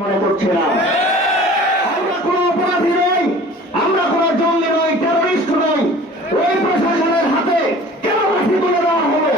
মনে করছি না। আমরা কোনো অপরাধী নই, আমরা কোনো জঙ্গি নই, টেরোরিস্ট নই। ওই প্রশাসনের হাতে কেন লাঠি তুলে দেওয়া হলো?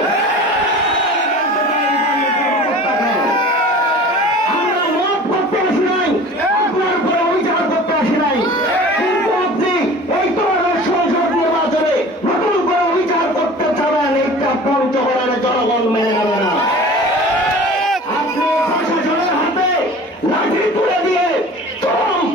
আমরা মত করতে আসি নাই, আপনার উপরে বিচার করতে আসি নাই। কিন্তু আপনি এই ধরনের সংসদ নির্বাচনে নতুন করে বিচার করতে চাবেন, এইটা পঞ্চগড়ের জনগণ মেনে নেবে না। আপনি প্রশাসনের হাতে লাঠি তুলে দিয়ে চরম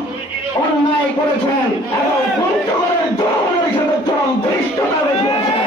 অন্যায় করেছেন এবং পঞ্চগড়ের জনগণের সাথে চরম ধৃষ্টতা দেখিয়েছেন।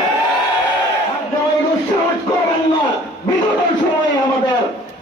আপনি ওই দুঃসাহস করবেন না। বিগত সময়ে আমাদের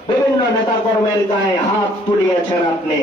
বিভিন্ন নেতা কর্মের গায়ে হাত তুলিয়েছেন আপনি।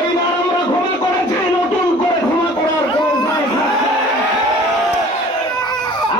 এইবার আমরা ক্ষমা করেছি, নতুন করে ক্ষমা করার কোন উপায় থাকছে না।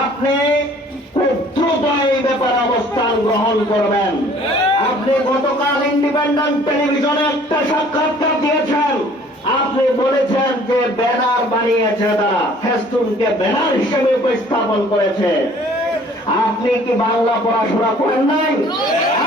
আপনি খুব দ্রুত এই ব্যাপারে অবস্থান গ্রহণ করবেন। আপনি গতকাল ইন্ডিপেন্ডেন্ট টেলিভিশনে একটা সাক্ষাৎকার দিয়েছেন। আপনি বলেছেন যে ব্যানার বানিয়েছে তারা, ফেস্টুনকে ব্যানার হিসেবে উপস্থাপন করেছে। আপনি কি বাংলা পড়াশোনা করেন নাই?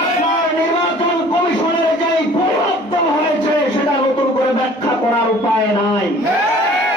আপনার নির্বাচন কমিশনের যে পরিবর্ত হয়েছে সেটা নতুন করে ব্যাখ্যা করার উপায় নাই।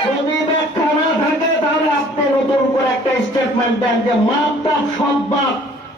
যদি ব্যাখ্যা না থাকে তাহলে আপনি নতুন করে একটা স্টেটমেন্ট দেন যে মাপটা সম্পাদ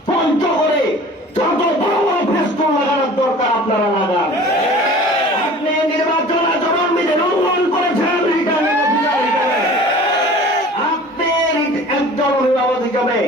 পঞ্চগড়ে যত বড় বড় ফেস্টুন লাগানোর দরকার আপনারা লাগান। আপনি নির্বাচন আচরণ বিধি লঙ্ঘন করেছেন রিটার্নিং অফিসার হিসেবে। আপনি একজন অভিভাবক হিসেবে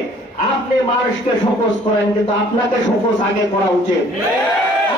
আপনি মানুষকে শোকজ করেন, কিন্তু আপনাকে শোকজ আগে করা উচিত।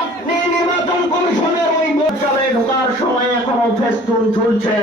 আপনি নির্বাচন কমিশনের ওই বোর্ডে ঢোকার সময় এখনো ফেস্টুন ঝুলছে।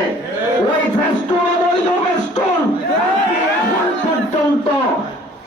ওই ফেস্টুন অবৈধ ফেস্টুন আপনি এখন পর্যন্ত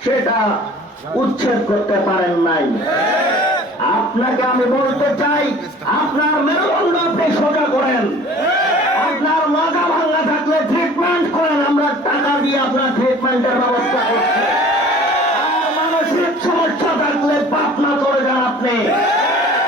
সেটা উচ্ছেদ করতে পারেন নাই। আপনাকে আমি বলতে চাই, আপনার মেরুদণ্ড আপনি সোজা করেন। আপনার মাজা ভাঙা থাকলে ট্রিটমেন্ট করেন, আমরা টাকা দিয়ে আপনার ট্রিটমেন্টের ব্যবস্থা করছি। আর মানসিক সমস্যা থাকলে পাবনা চলে যান আপনি।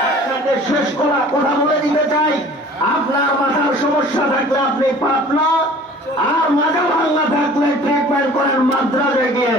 আপনাকে শেষ করা কথা বলে দিতে চাই, আপনার মাথার সমস্যা থাকলে আপনি পাবনা, আর মাজা ভাঙা থাকলে ট্রিটমেন্ট করেন মাদ্রাজে গিয়ে।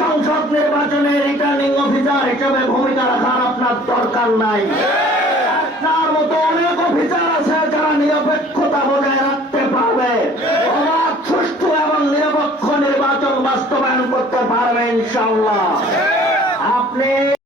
সংসদ নির্বাচনে রিটার্নিং অফিসার হিসেবে ভূমিকা রাখার আপনার দরকার নাই। আপনার মতো অনেক অফিসার আছে যারা নিরপেক্ষতা বজায় রাখতে